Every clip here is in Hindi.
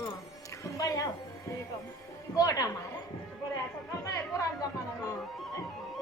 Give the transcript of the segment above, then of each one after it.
हां बढ़िया हो ठीक है गोटा मारे बढ़िया तो करता है पुराना जमाना में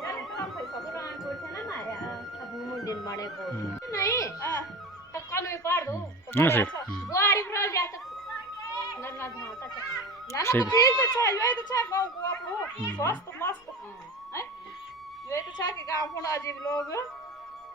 यानी काम पैसा पुराना कोट है ना मारे अब मुंडिन मारे को नहीं तो कानून पार दो बुआरी पर जाता ना ना धाता ना ना ठीक तो छा ये तो छा गांव को आप हो स्वस्थ मस्त हैं ये तो छा के गांव होना अजीब लोग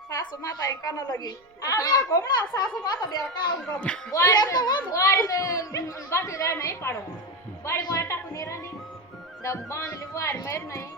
सासू माता ही करने लगी आगे घूमना सासू माता दे का उनको बुआरी तो बात रह नहीं पाड़ो बाड़ी बुआरी तक नहीं रहनी दब बांध ली बुआरी मेर नहीं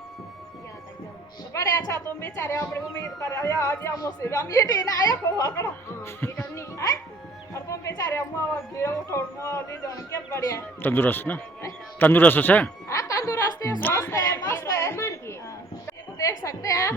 तो बड़े अच्छा तुम बेचारे अपनी उम्मीद कर रहे हो आज या मुझसे हम ये टीना आया को आकड़ा ये तो नहीं है और तुम बेचारे अम्मा गिर उठो दी दोन क्या बढ़िया तंदुरुस्त ना तंदुरुस्त है हां तंदुरुस्त है स्वस्थ है मस्त है ये तो देख सकते हैं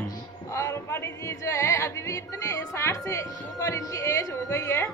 और बड़ी जी जो है अभी भी इतनी 60 से ऊपर इनकी एज हो गई है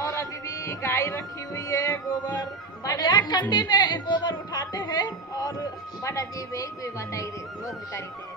और अभी भी गाय रखी हुई है गोबर बढ़िया कंडी में गोबर उठाते हैं और बड़ा जी भी बताई लोग करी थे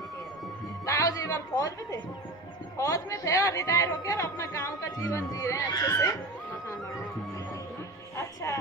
ताऊ जी बार फौज में थे और रिटायर होकर और अपना गांव का जीवन जी रहे हैं अच्छे से अच्छा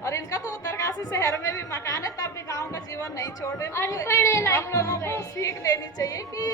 और इनका तो उत्तरकाशी शहर में भी मकान है तब भी गांव का जीवन नहीं छोड़े हम लोगों को सीख लेनी चाहिए कि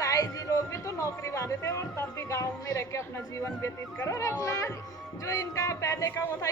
ताई जी लोग भी तो नौकरी वाले थे और तब भी गांव में रह के अपना जीवन व्यतीत करो और अपना जो इनका पहले का वो था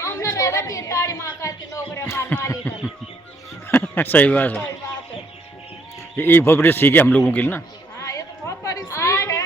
सही बात है ये बहुत बड़ी सीख है हम लोगों के लिए ना हाँ ये तो बहुत बड़ी सीख है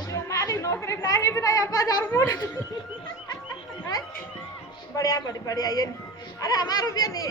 जो हमारी नौकरी लागे भी नहीं बाजार बढ़िया बढ़िया ये अरे हमारो भी नहीं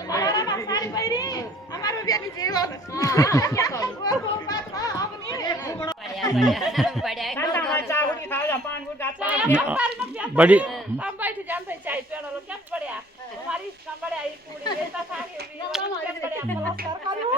हमारा ना सारी पहरी हमारो भी नहीं जीवन वो बात अब नहीं बढ़िया चावड़ी खाओ पान गुड़ गाता बड़ी हम बैठ जानते चाय पेड़ लो क्या बढ़िया तुम्हारी का बढ़िया ये पूरी बेटा खा के भी बढ़िया सरकार लो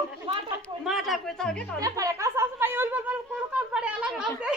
माटा को तो के बढ़िया का सास भाई ओल बोल को का बढ़िया लगा के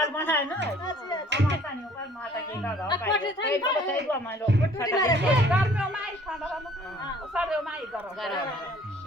आज बना है ना माता नहीं ऊपर माता के लगा पट्टी थाई बताई दो मान लो घर में माई ठंडा ना सारे माई गरम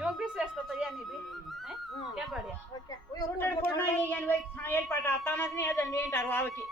यो विशेष तो ये नहीं भी हैं क्या बढ़िया वो रोटी फोड़ना नहीं यानी वे खाएल पटाता ना नहीं अजन नहीं डरवाओ की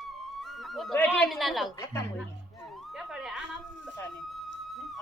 बेटी ना लाओ खत्म हुई क्या बढ़िया आनंद बताने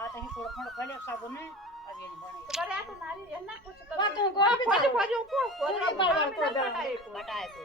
आता ही थोड़ा थोड़ा पहले साबुन ने अब ये बने तो बढ़िया तो नारी है ना कुछ तो बात को खोजो को बताए तो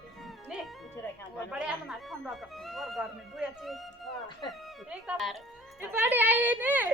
नहीं कुछ रखा बढ़िया तो ना ठंडा का और घर में दो चीज एक ये बढ़िया ये नहीं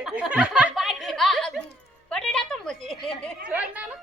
बढ़िया तुम मुझे छोड़ना ना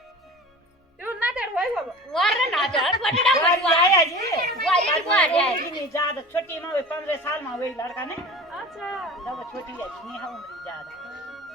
तू ना तेरे भाई बाबा वार ना चढ़ बढ़िया बढ़िया आया जी वाई को आ जाए नहीं ज्यादा छोटी में 15 साल में वही लड़का ने अच्छा जब छोटी है नहीं है उम्र ज्यादा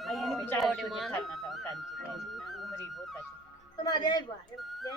आई ने बेचारे को करना था कांची उम्र बहुत अच्छी तुम्हारे आई बा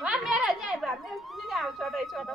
वाह मेरा नहीं बा मैं नहीं आओ छोटा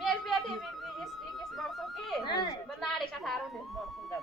मेरी बेटी भी 21 वर्षों की बनाड़ी का 18 वर्षों का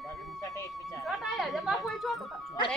छोटा है जब कोई छोटा था अरे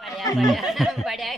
बढ़िया बढ़िया